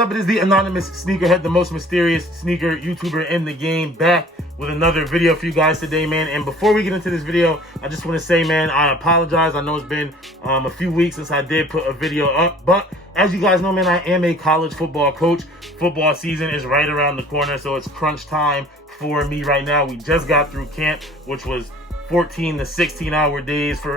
up? It is the anonymous Sneakerhead, the most mysterious sneaker YouTuber in the game, back with another video for you guys today, man. And before we get into this video, I just want to say, man, I apologize. I know it's been a few weeks since I did put a video up, but as you guys know, man, I am a college football coach. Football season is right around the corner, so it's crunch time for me right now. We just got through camp, which was 14 to 16 hour days for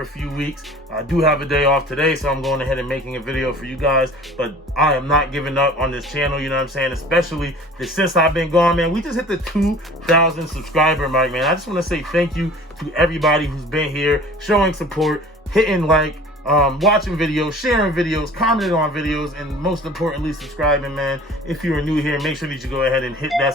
a few weeks. I do have a day off today, so I'm going ahead and making a video for you guys, but I am not giving up on this channel, you know what I'm saying? Especially since I've been gone, man. We just hit the 2,000 subscriber mark, man. I just want to say thank you to everybody who's been here, showing support, hitting like, watching videos, sharing videos, commenting on videos, and most importantly, subscribing, man. If you are new here, make sure that you go ahead and hit that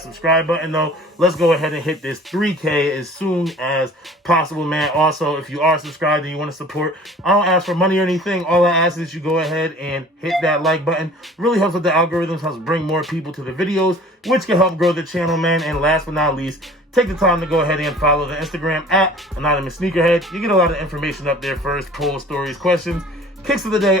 subscribe button, though. Let's go ahead and hit this 3K as soon as possible, man. Also, if you are subscribed and you want to support, I don't ask for money or anything. All I ask is you go ahead and hit that like button. Really helps with the algorithms, helps bring more people to the videos, which can help grow the channel, man. And last but not least, take the time to go ahead and follow the Instagram at Anonymous Sneakerhead. You get a lot of information up there first, polls, stories, questions, kicks of the day,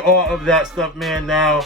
all of that stuff, man. Now,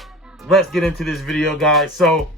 let's get into this video, guys. So,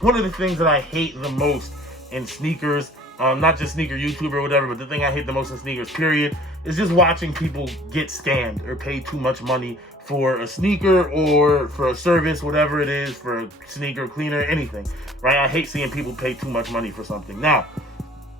one of the things that I hate the most in sneakers, not just sneaker YouTuber or whatever, but the thing I hate the most in sneakers, period, is just watching people get scammed or pay too much money for a sneaker or for a service, whatever it is, for a sneaker cleaner, anything, right? I hate seeing people pay too much money for something. Now,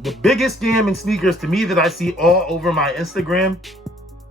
the biggest scam in sneakers to me that I see all over my Instagram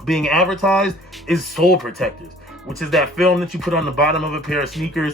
being advertised is sole protectors, which is that film that you put on the bottom of a pair of sneakers,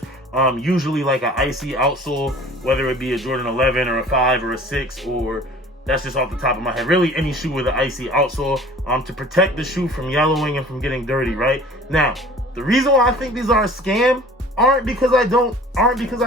usually like an icy outsole, whether it be a Jordan 11 or a 5 or a 6, or that's just off the top of my head, really any shoe with an icy outsole, to protect the shoe from yellowing and from getting dirty, right? Now, the reason why I think these are a scam aren't because I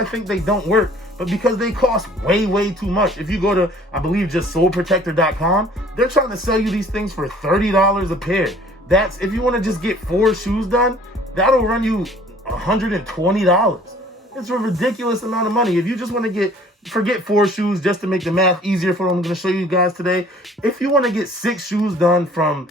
think they don't work, but because they cost way too much. If you go to, I believe, just soleprotector.com, they're trying to sell you these things for $30 a pair. That's, if you want to just get 4 shoes done, that'll run you $120. It's a ridiculous amount of money. If you just want to forget 4 shoes just to make the math easier for what I'm going to show you guys today. If you want to get 6 shoes done from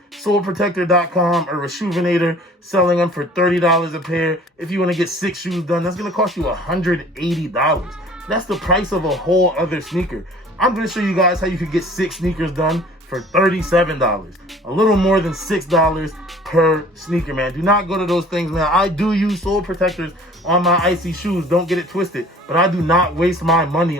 soleprotector.com or Reshoevn8r, selling them for $30 a pair, if you want to get 6 shoes done, that's going to cost you $180. That's the price of a whole other sneaker. I'm going to show you guys how you could get 6 sneakers done for $37. A little more than $6 per sneaker, man. Do not go to those things, man. I do use sole protectors on my icy shoes. Don't get it twisted. But I do not waste my money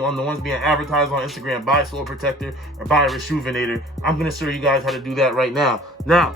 on the ones being advertised on Instagram by Sole Protector or by Reshoevn8r. I'm going to show you guys how to do that right now. Now,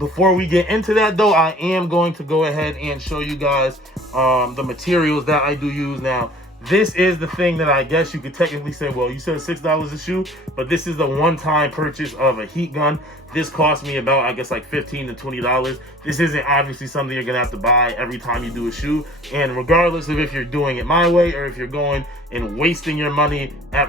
before we get into that, though, I am going to go ahead and show you guys the materials that I do use. Now, this is the thing that I guess you could technically say, well, you said $6 a shoe, but this is the one-time purchase of a heat gun. This cost me about, I guess, like $15 to $20. This isn't obviously something you're gonna have to buy every time you do a shoe. And regardless of if you're doing it my way or if you're going and wasting your money at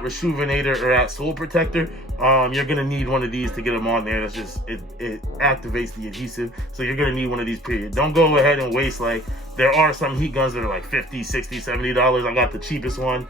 Reshoevn8r or at Sole Protector, you're gonna need one of these to get them on there. That's just, it activates the adhesive. So you're gonna need one of these, period. Don't go ahead and waste, like, there are some heat guns that are like $50, $60, $70. I got the cheapest one,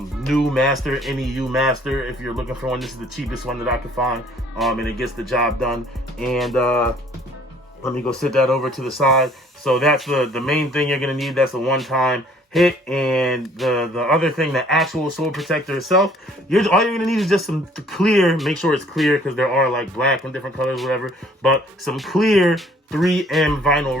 New Master, NEU Master. If you're looking for one, this is the cheapest one that I could find, and it gets the job done. And let me go sit that over to the side. So that's the main thing you're gonna need. That's a one-time hit. And the other thing, the actual sole protector itself, all you're gonna need is just some clear, make sure it's clear, because there are like black and different colors, whatever, but some clear 3M vinyl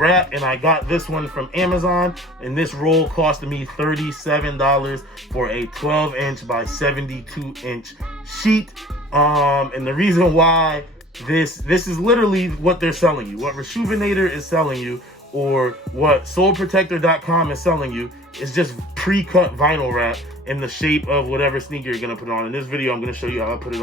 wrap. And I got this one from Amazon, and this roll cost me $37 for a 12-inch by 72-inch sheet. And the reason why this is literally what they're selling you, what Reshoevn8r is selling you, or what soleprotector.com is selling you, is just pre-cut vinyl wrap in the shape of whatever sneaker you're gonna put on. In this video, I'm gonna show you how I put it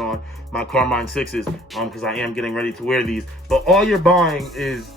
on my Carmine 6s, because I am getting ready to wear these. But all you're buying is,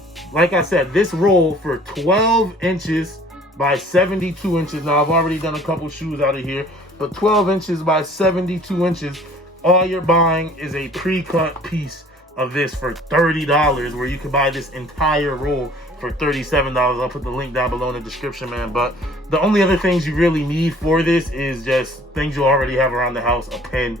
like I said, this roll for 12 inches by 72 inches. Now, I've already done a couple shoes out of here, but 12 inches by 72 inches, all you're buying is a pre-cut piece of this for $30, where you can buy this entire roll for $37. I'll put the link down below in the description, man. But the only other things you really need for this is just things you already have around the house: a pen,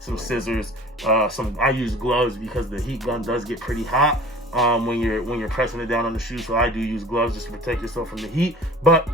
some scissors, I use gloves because the heat gun does get pretty hot when you're pressing it down on the shoe. So I do use gloves just to protect yourself from the heat. But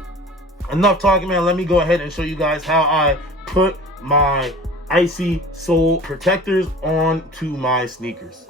enough talking, man. Let me go ahead and show you guys how I put my icy sole protectors onto my sneakers.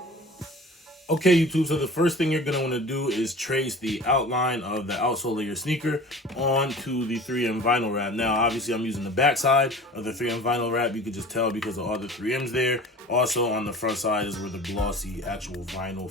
Okay, YouTube, so the first thing you're going to want to do is trace the outline of the outsole of your sneaker onto the 3M vinyl wrap. Now, obviously, I'm using the back side of the 3M vinyl wrap. You can just tell because of all the 3Ms there. Also, on the front side is where the glossy actual vinyl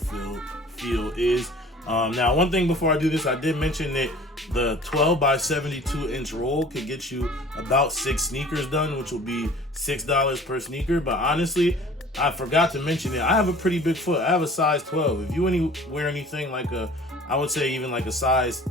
feel is. Now, one thing before I do this, I did mention that the 12 by 72 inch roll could get you about 6 sneakers done, which will be $6 per sneaker. But honestly, I forgot to mention it. I have a pretty big foot. I have a size 12. If you wear anything like I would say even like a size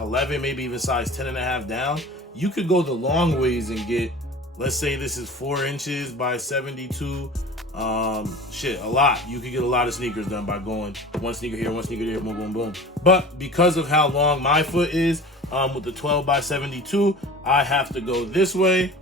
11, maybe even size 10 and a half down, you could go the long ways and get, let's say this is 4 inches by 72. A lot. You could get a lot of sneakers done by going one sneaker here, one sneaker there, boom, boom, boom. But because of how long my foot is, with the 12 by 72, I have to go this way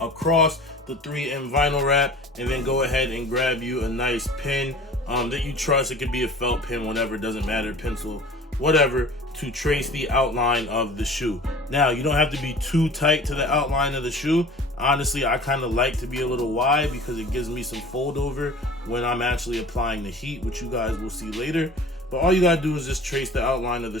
across the 3M vinyl wrap, and then go ahead and grab you a nice pin that you trust. It could be a felt pin, whatever, doesn't matter, pencil, whatever, to trace the outline of the shoe. Now, you don't have to be too tight to the outline of the shoe. Honestly, I kind of like to be a little wide because it gives me some fold over when I'm actually applying the heat, which you guys will see later. But all you gotta do is just trace the outline of the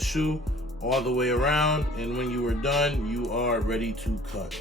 shoe all the way around, and when you are done, you are ready to cut.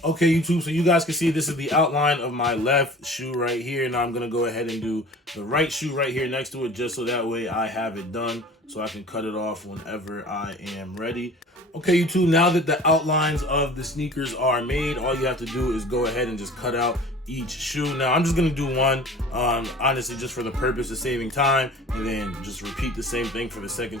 Okay, YouTube, so you guys can see this is the outline of my left shoe right here. Now I'm gonna go ahead and do the right shoe right here next to it, just so that way I have it done so I can cut it off whenever I am ready. Okay, YouTube, now that the outlines of the sneakers are made, all you have to do is go ahead and just cut out each shoe. Now I'm just gonna do one, honestly, just for the purpose of saving time, and then just repeat the same thing for the second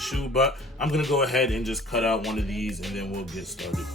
shoe. But I'm gonna go ahead and just cut out one of these, and then we'll get started.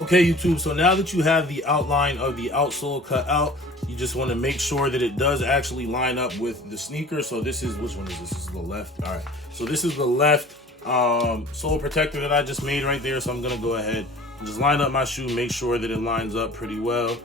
Okay, YouTube, so now that you have the outline of the outsole cut out, you just want to make sure that it does actually line up with the sneaker. So this is, which one is this? This is the left. All right, so this is the left sole protector that I just made right there. So I'm gonna go ahead and just line up my shoe, make sure that it lines up pretty well.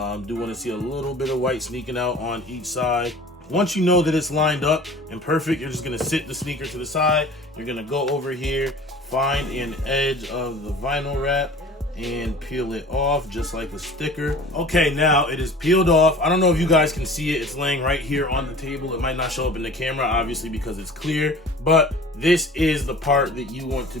Do want to see a little bit of white sneaking out on each side. Once you know that it's lined up and perfect, you're just gonna sit the sneaker to the side. You're gonna go over here, find an edge of the vinyl wrap, and peel it off just like a sticker. Okay, now it is peeled off. I don't know if you guys can see it. It's laying right here on the table. It might not show up in the camera, obviously, because it's clear, but this is the part that you want to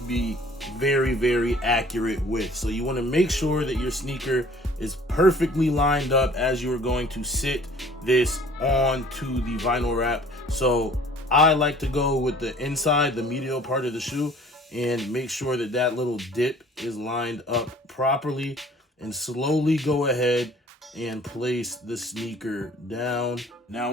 be very, very accurate with. So you want to make sure that your sneaker is perfectly lined up as you are going to sit this onto the vinyl wrap. So I like to go with the inside, the medial part of the shoe, and make sure that that little dip is lined up properly, and slowly go ahead and place the sneaker down. Now,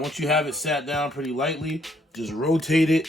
once you have it sat down pretty lightly, just rotate it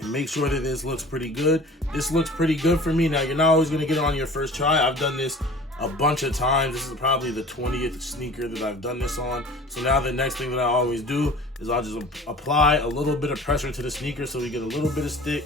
and make sure that this looks pretty good. This looks pretty good for me. Now, you're not always going to get it on your first try. I've done this a bunch of times. This is probably the 20th sneaker that I've done this on. So now the next thing that I always do is I'll just apply a little bit of pressure to the sneaker so we get a little bit of stick,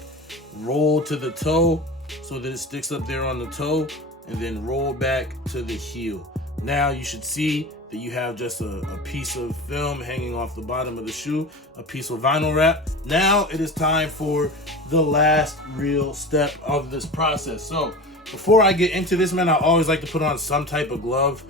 roll to the toe so that it sticks up there on the toe, and then roll back to the heel. Now you should see that you have just a piece of film hanging off the bottom of the shoe, a piece of vinyl wrap. Now it is time for the last real step of this process. So before I get into this, man, I always like to put on some type of glove.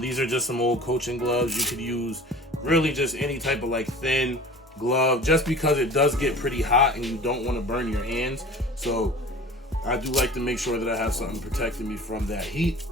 These are just some old coaching gloves. You could use really just any type of like thin glove, just because it does get pretty hot and you don't want to burn your hands. So I do like to make sure that I have something protecting me from that heat.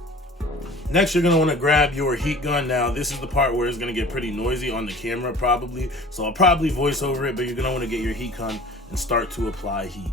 Next, you're going to want to grab your heat gun. Now, this is the part where it's going to get pretty noisy on the camera probably, so I'll probably voice over it, but you're going to want to get your heat gun and start to apply heat.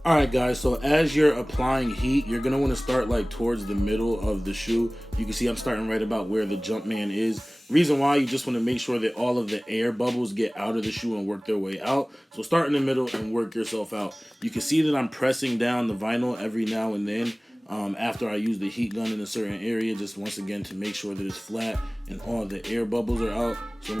All right, guys, so as you're applying heat, you're going to want to start like towards the middle of the shoe. You can see I'm starting right about where the Jumpman is. Reason why, you just want to make sure that all of the air bubbles get out of the shoe and work their way out. So start in the middle and work yourself out. You can see that I'm pressing down the vinyl every now and then after I use the heat gun in a certain area, just once again to make sure that it's flat and all the air bubbles are out. So I'm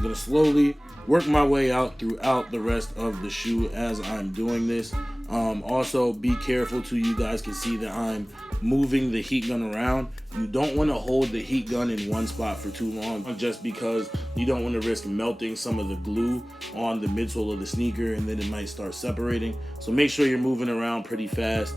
going to slowly work my way out throughout the rest of the shoe as I'm doing this. Also, be careful too. You guys can see that I'm moving the heat gun around, you don't want to hold the heat gun in one spot for too long, just because you don't want to risk melting some of the glue on the midsole of the sneaker, and then it might start separating. So make sure you're moving around pretty fast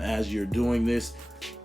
as you're doing this.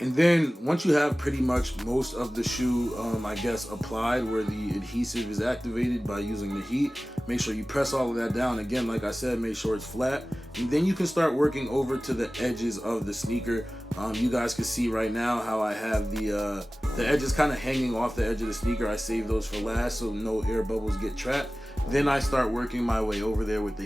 And then once you have pretty much most of the shoe, I guess, applied where the adhesive is activated by using the heat, make sure you press all of that down. Again, like I said, make sure it's flat. And then you can start working over to the edges of the sneaker. You guys can see right now how I have the edges kind of hanging off the edge of the sneaker. I save those for last so no air bubbles get trapped. Then I start working my way over there with the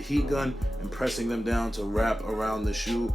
heat gun and pressing them down to wrap around the shoe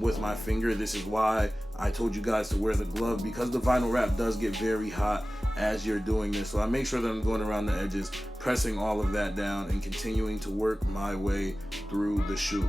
with my finger. This is why I told you guys to wear the glove, because the vinyl wrap does get very hot as you're doing this. So I make sure that I'm going around the edges, pressing all of that down and continuing to work my way through the shoe.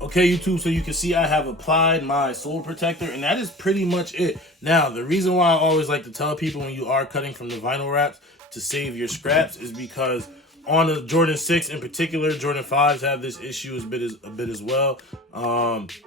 Okay, YouTube, so you can see I have applied my sole protector, and that is pretty much it. Now, the reason why I always like to tell people when you are cutting from the vinyl wraps to save your scraps is because on the Jordan 6 in particular, Jordan 5s have this issue a bit as well.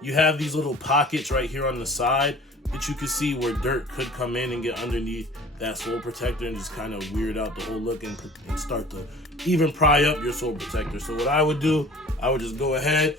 You have these little pockets right here on the side that you can see where dirt could come in and get underneath that sole protector and just kind of weird out the whole look and start to even pry up your sole protector. So what I would do, I would just go ahead,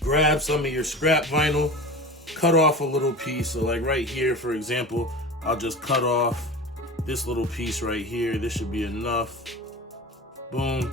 grab some of your scrap vinyl, cut off a little piece. So like right here, for example, I'll just cut off this little piece right here. This should be enough. Boom,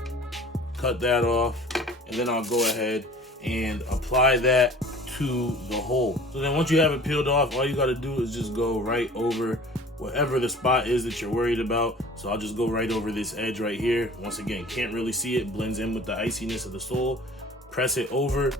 cut that off. And then I'll go ahead and apply that to the hole. So then once you have it peeled off, all you gotta do is just go right over whatever the spot is that you're worried about. So I'll just go right over this edge right here. Once again, can't really see it, blends in with the iciness of the sole. Press it over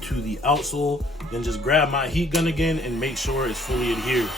to the outsole, then just grab my heat gun again and make sure it's fully adhered.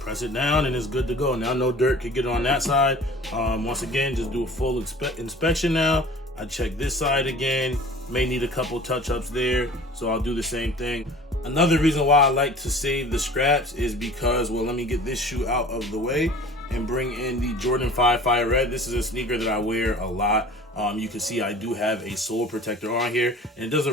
Press it down and it's good to go. Now no dirt could get on that side. Once again, just do a full inspection now. I check this side again, may need a couple touch-ups there, so I'll do the same thing. Another reason why I like to save the scraps is because, well, let me get this shoe out of the way and bring in the Jordan 5 Fire Red. This is a sneaker that I wear a lot. You can see I do have a sole protector on here, and it does a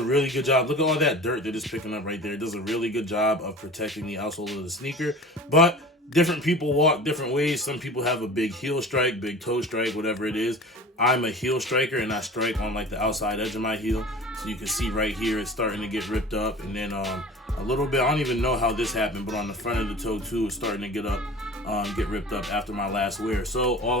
really good job. Look at all that dirt that is picking up right there. It does a really good job of protecting the outsole of the sneaker, but different people walk different ways. Some people have a big heel strike, big toe strike, whatever it is. I'm a heel striker, and I strike on like the outside edge of my heel. So you can see right here, it's starting to get ripped up. And then a little bit, I don't even know how this happened, but on the front of the toe too, it's starting to get ripped up after my last wear. So all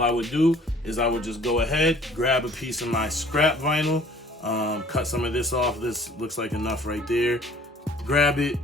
I would do is I would just go ahead, grab a piece of my scrap vinyl, cut some of this off. This looks like enough right there. Grab it.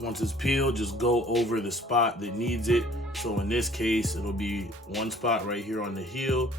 Once it's peeled, just go over the spot that needs it. So in this case, it'll be one spot right here on the heel.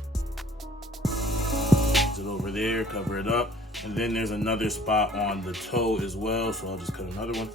Put it over there, cover it up. And then there's another spot on the toe as well. So I'll just cut another one.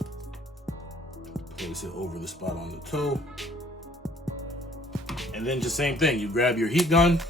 Place it over the spot on the toe. And then just same thing, you grab your heat gun,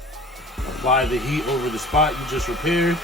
apply the heat over the spot you just repaired.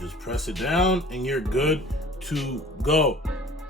Just press it down and you're good to go.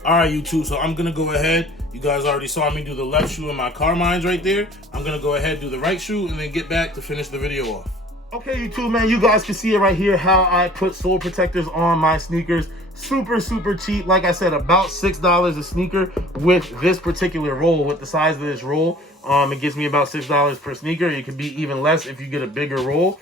All right, YouTube, so I'm gonna go ahead. You guys already saw me do the left shoe in my Carmines right there. I'm gonna go ahead, do the right shoe, and then get back to finish the video off. Okay, YouTube, man, you guys can see it right here, how I put sole protectors on my sneakers. Super cheap. Like I said, about $6 a sneaker with this particular roll, with the size of this roll. It gives me about $6 per sneaker. It could be even less if you get a bigger roll.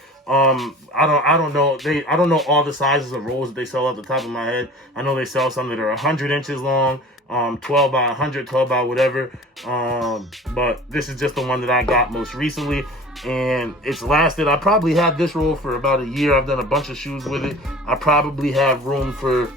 I don't know all the sizes of rolls that they sell off the top of my head. I know they sell some that are 100 inches long, 12 by 100, 12 by whatever. But this is just the one that I got most recently, and it's lasted. I probably had this roll for about a year. I've done a bunch of shoes with it. I probably have room for,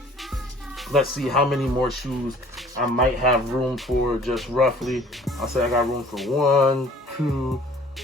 let's see how many more shoes I might have room for, just roughly. I'll say I got room for 1, 2,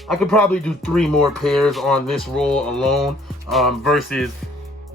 I could probably do 3 more pairs on this roll alone, versus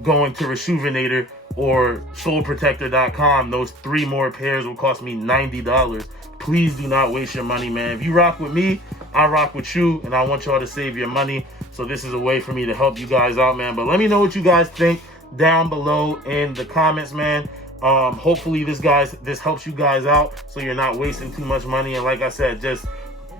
going to Rejuvenator or soleprotector.com. Those 3 more pairs will cost me $90. Please do not waste your money, man. If you rock with me, I rock with you, and I want y'all to save your money. So this is a way for me to help you guys out, man. But let me know what you guys think down below in the comments, man. Hopefully this helps you guys out so you're not wasting too much money. And like I said, just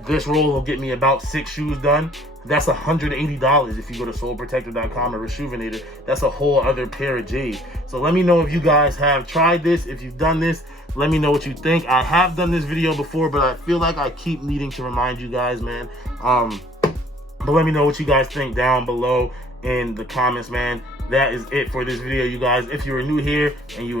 this roll will get me about 6 shoes done, That's $180 if you go to soulprotector.com or Rejuvenator. That's a whole other pair of J's. So let me know if you guys have tried this. If you've done this, let me know what you think. I have done this video before, but I feel like I keep needing to remind you guys, man. But let me know what you guys think down below in the comments, man. That is it for this video, you guys. If you are new here and you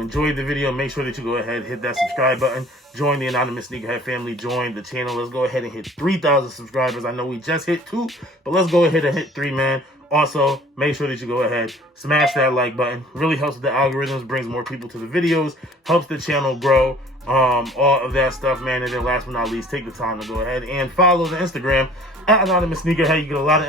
enjoyed the video, make sure that you go ahead, hit that subscribe button, join the anonymous Sneakerhead family, join the channel. Let's go ahead and hit 3,000 subscribers. I know we just hit 2, but let's go ahead and hit 3, man. Also, make sure that you go ahead, smash that like button. Really helps with the algorithms, brings more people to the videos, helps the channel grow, all of that stuff, man. And then last but not least, take the time to go ahead and follow the Instagram at Anonymous Sneakerhead. You get a lot of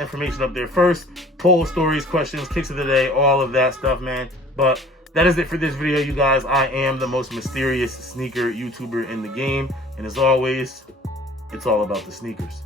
information up there first. Poll, stories, questions, kicks of the day, all of that stuff, man. But that is it for this video, you guys. I am the most mysterious sneaker YouTuber in the game. And as always, it's all about the sneakers.